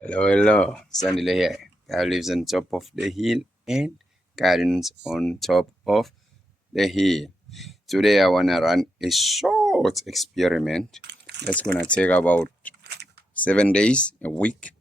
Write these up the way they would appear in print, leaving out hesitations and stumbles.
Hello, hello. Sandile here. God lives on top of the hill and gardens on top of the hill. Today I wanna run a short experiment that's gonna take about 7 days, a week,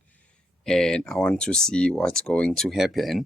and I want to see what's going to happen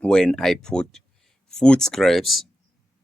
when I put food scraps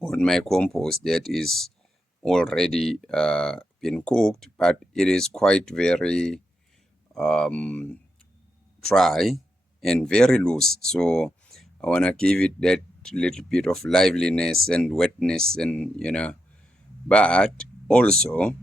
on my compost that is already been cooked, but it is quite very dry and very loose. So I want to give it that little bit of liveliness and wetness, and but also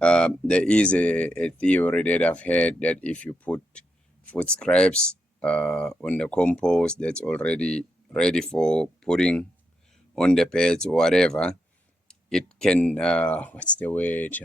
there is a theory that I've heard that if you put food scraps on the compost that's already ready for putting on the beds or whatever, it can, what's the word?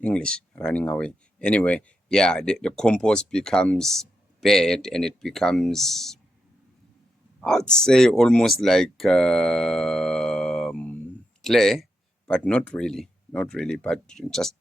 English running away. Anyway, yeah, the compost becomes bad and it becomes, I'd say, almost like clay, but not really, but just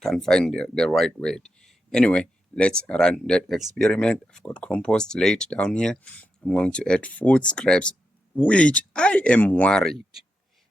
can't find the right word. Anyway, let's run that experiment. I've got compost laid down here. I'm going to add food scraps, which I am worried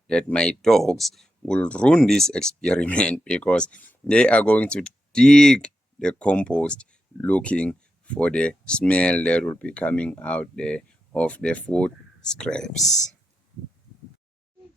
that my dogs will ruin this experiment because they are going to dig the compost looking for the smell that will be coming out there of the food scraps.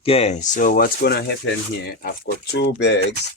Okay, so what's gonna happen here? I've got 2 bags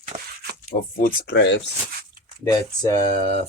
of food scraps that's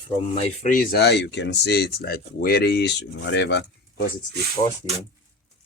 from my freezer. You can see it's like weirish and whatever because it's defrosting.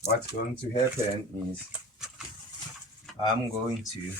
What's going to happen is I'm going to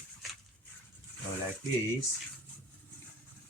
go like this,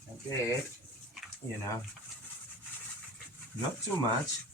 like that, you know, not too much,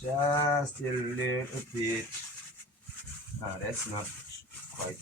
just a little bit. No, that's not quite.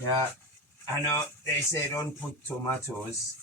Yeah, I know they say don't put tomatoes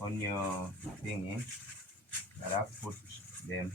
on your thingy, but I've put them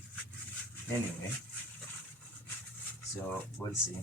anyway. So we'll see.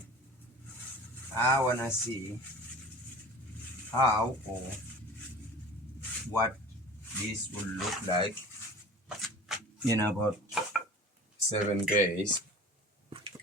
I wanna see how or what this will look like in about 7 days,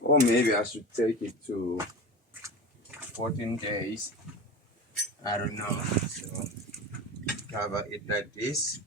or maybe I should take it to 14 days. I don't know. So cover it like this.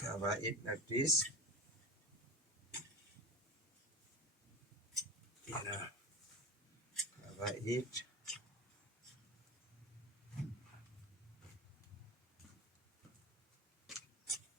Cover it like this. Cover it.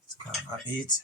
Let's cover it.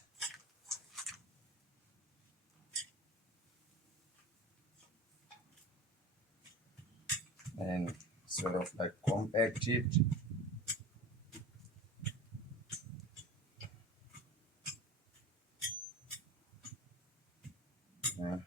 And sort of like compact it. Yeah.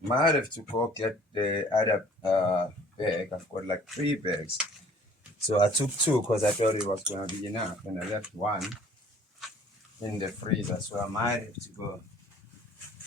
Might have to go get the other bag. I've got like 3 bags. So I took 2 because I thought it was going to be enough. And I left 1 in the freezer. So I might have to go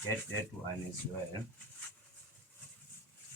get that one as well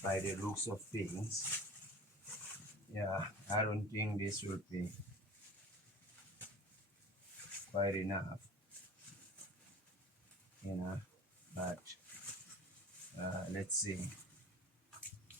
by the looks of things. Yeah, I don't think this will be quite enough, but let's see.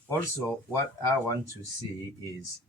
Also, what I want to see is,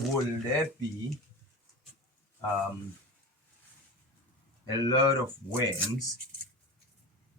will there be a lot of worms,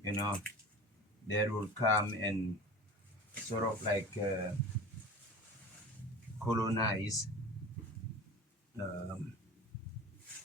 that will come and sort of like colonize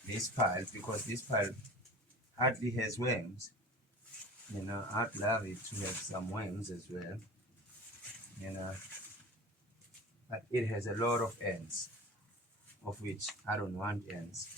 this pile, because this pile hardly has worms. I'd love it to have some worms as well, but it has a lot of ants, of which I don't want ants.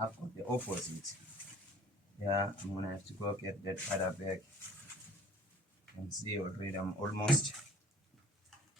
I've got the opposite. Yeah, I'm gonna have to go get that other bag and see. Already I'm almost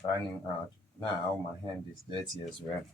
running out. Now my hand is dirty as well.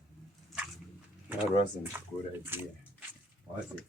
That wasn't a good idea, was it?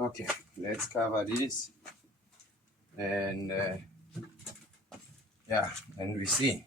Okay, let's cover this, and yeah, and we see.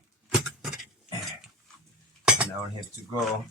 Now I have to go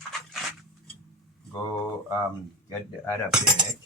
get the other bag,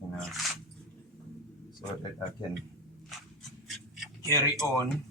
you know, so that I can carry on.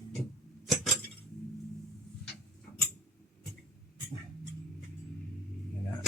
You know,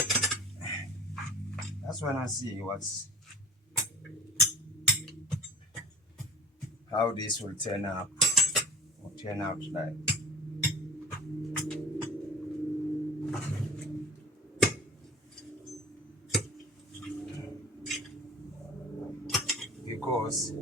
that's when I see how this will turn out like. Because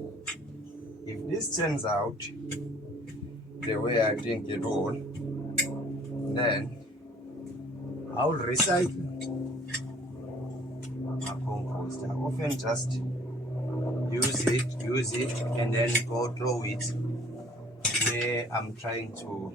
if this turns out the way I think it will, then I'll recycle my compost. I often just use it, and then go throw it where I'm trying to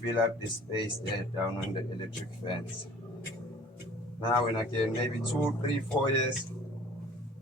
fill up the space there down on the electric fence. Now, when I get maybe 2, 3, 4 years,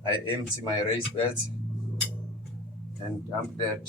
I empty my raised beds and dump that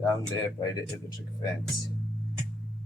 down there by the electric fence,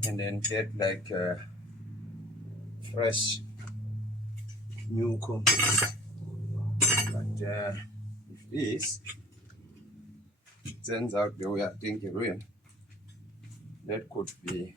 and then get like a fresh new compost. But if this turns out the way I think it will, that could be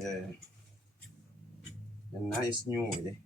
a nice new way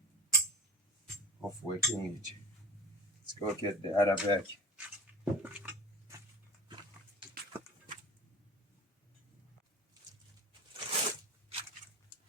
of working it. Let's go get the other bag.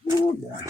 Oh yeah.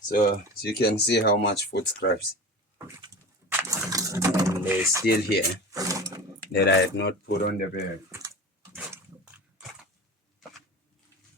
So you can see how much food scraps, and they're still here that I have not put on the bag.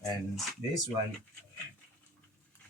And this one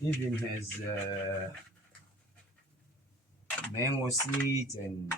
even has mango seeds and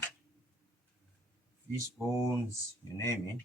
fish bones, you name it.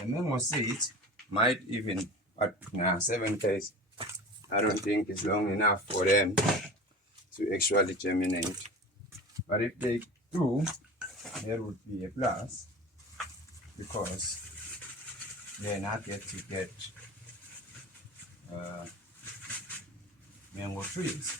The mango seeds might even, but nah, 7 days, I don't think it's long enough for them to actually germinate. But if they do, there would be a plus, because then I get to get mango trees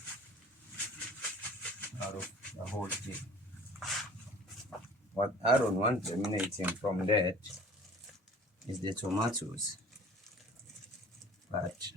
out of the whole thing. What I don't want germinating from that is the tomatoes, but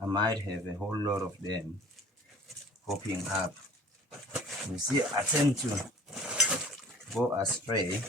I might have a whole lot of them popping up. You see, I tend to go astray.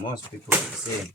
Most people will say,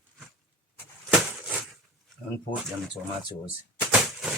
don't put them tomatoes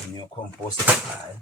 in your compost pile,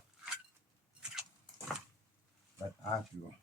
but I do.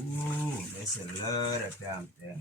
Ooh, there's a lot of damp there.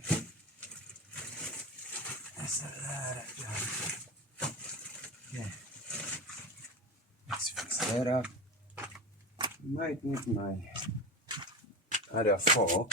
There's a lot of damp. Okay. Let's fix that up. Might need my other fork.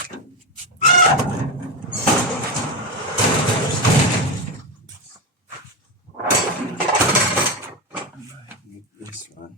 Might need this one.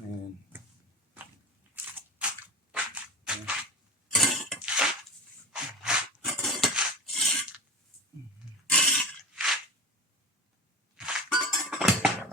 And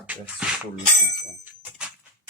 just to pull this one,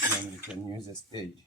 then you can use a stage.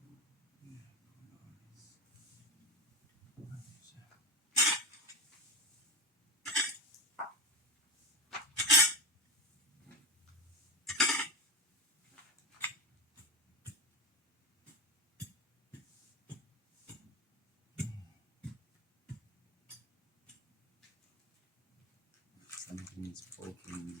Something is poking.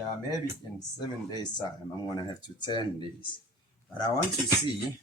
Yeah, maybe in 7 days time I'm gonna have to turn this, but I want to see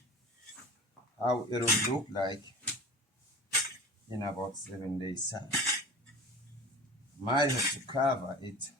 how it will look like in about 7 days time. Might have to cover it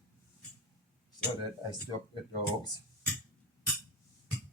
so that I stop the dogs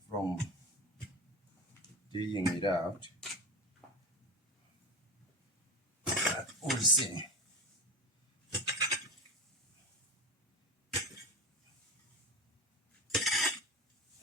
from digging it out. But we'll see.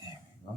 There we go.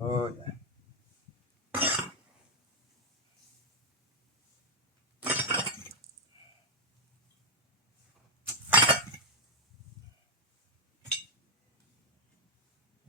Oh yeah.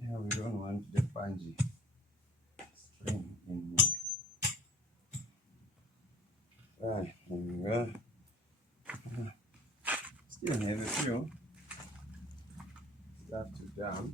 Yeah, we don't want the fungi spring in here. Right, there we go. Still have a few stuff to dump.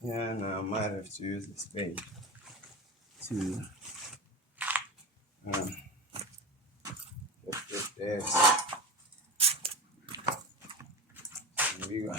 Yeah, now I might have to use the spade to get this. There we go.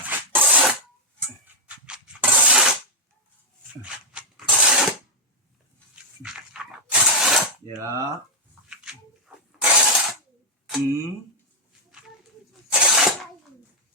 Yeah.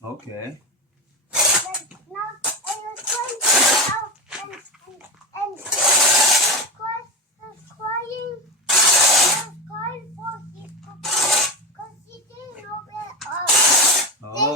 Okay.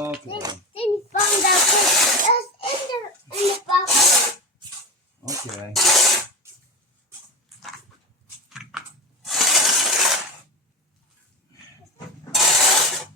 Okay. Then he found out just in the bathroom. Okay.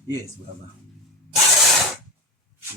Yes, Baba.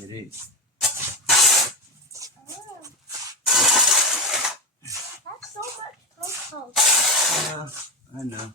It is. That's so much compost. Yeah, I know.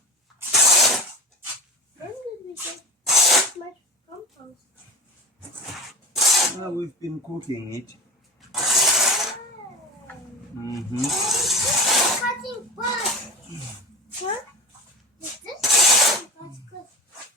When did we get this much compost? Well, we've been cooking it. Cutting grass. Huh? Is this cutting grass?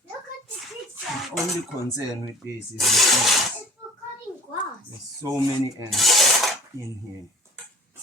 Look at the picture. Only concern with this is the ants. It's for cutting grass. There's so many ants in here.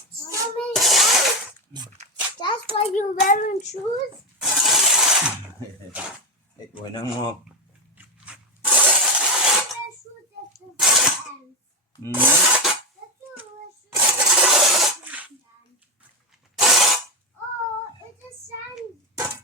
So many ants. That's why you're wearing shoes? When I'm up.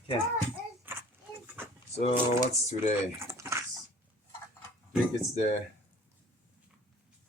Okay. So what's today? I think it's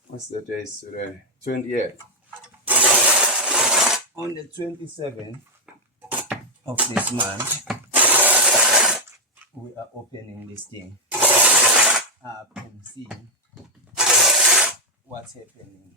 what's the day today? 28th. On the 27th of this month, we are opening this thing up and seeing what's happening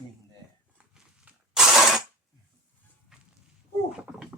in there.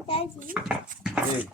Daddy. Hey.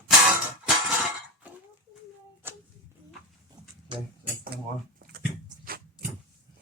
Okay, just come on.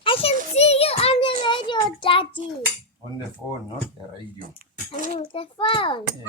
I can see you on the radio, Daddy. On the phone, not the radio. I mean the phone. Yes.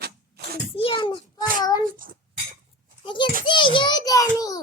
I can see you on the phone. I can see you, Danny.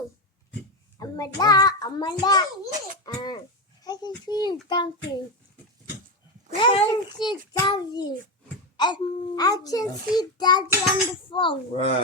Amala. I can see you dancing. I can see Daddy. I can see Daddy on the phone. Wow.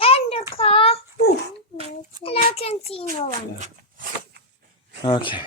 And the car. And I can see no one. Yeah. Okay.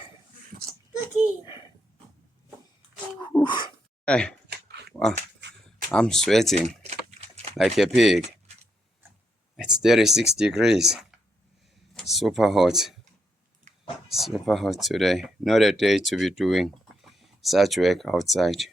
Cookie. Hey. Wow. I'm sweating like a pig. It's 36 degrees. Super hot. Super hot today. Not a day to be doing such work outside.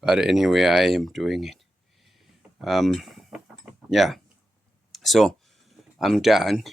But anyway, I am doing it. Yeah. So I'm done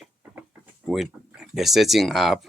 with the setting up.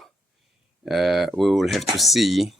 We will have to see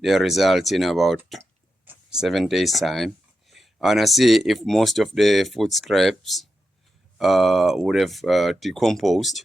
the result in about 7 days time. I wanna see if most of the food scraps would have decomposed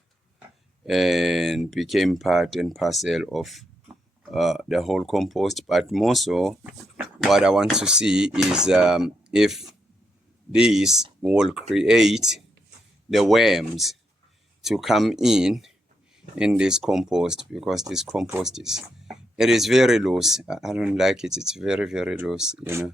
and became part and parcel of the whole compost. But more so, what I want to see is if these will create the worms to come in this compost, because this compost is very loose. I don't like it. It's very, very loose, you know.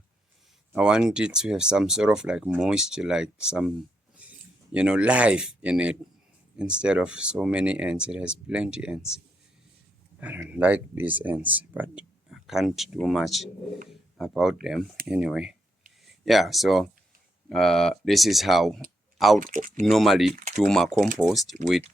I want it to have some sort of like moisture, like some, you know, life in it, instead of so many ants. It has plenty ants. I don't like these ants, but I can't do much about them anyway. Yeah, so this is how I would normally do my compost with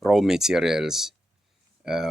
raw materials,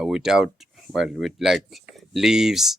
without, well, with like leaves,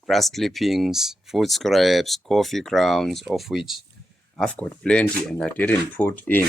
grass clippings, food scraps, coffee grounds, of which I've got plenty and I didn't put in.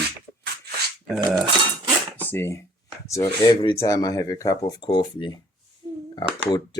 See, so every time I have a cup of coffee, I put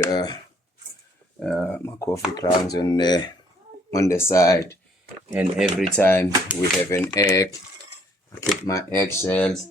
my coffee grounds on the side, and every time we have an egg, I put my eggshells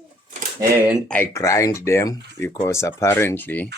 and I grind them, because apparently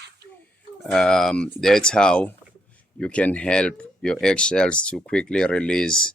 that's how you can help your eggshells to quickly release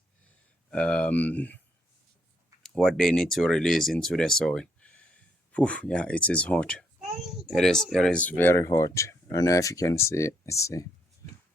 what they need to release into the soil. Whew, yeah, it is hot. It is very hot. I don't know if you can see. Let's see.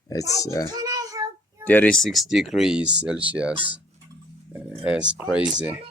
It's 36 degrees Celsius. It's crazy.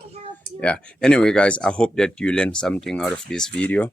Yeah. Anyway, guys, I hope that you learned something out of this video,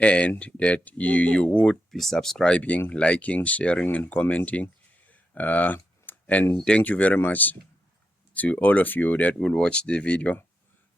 and that you would be subscribing, liking, sharing, and commenting. And thank you very much to all of you that will watch the video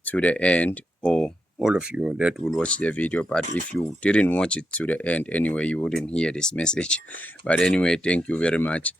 to the end, or all of you that will watch the video. But if you didn't watch it to the end anyway, you wouldn't hear this message. But anyway, thank you very much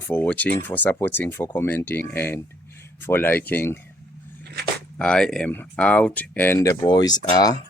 for watching, for supporting, for commenting, and for liking. I am out, and the boys are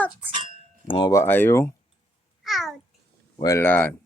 Out. Ngoba, are you? Out. Well done.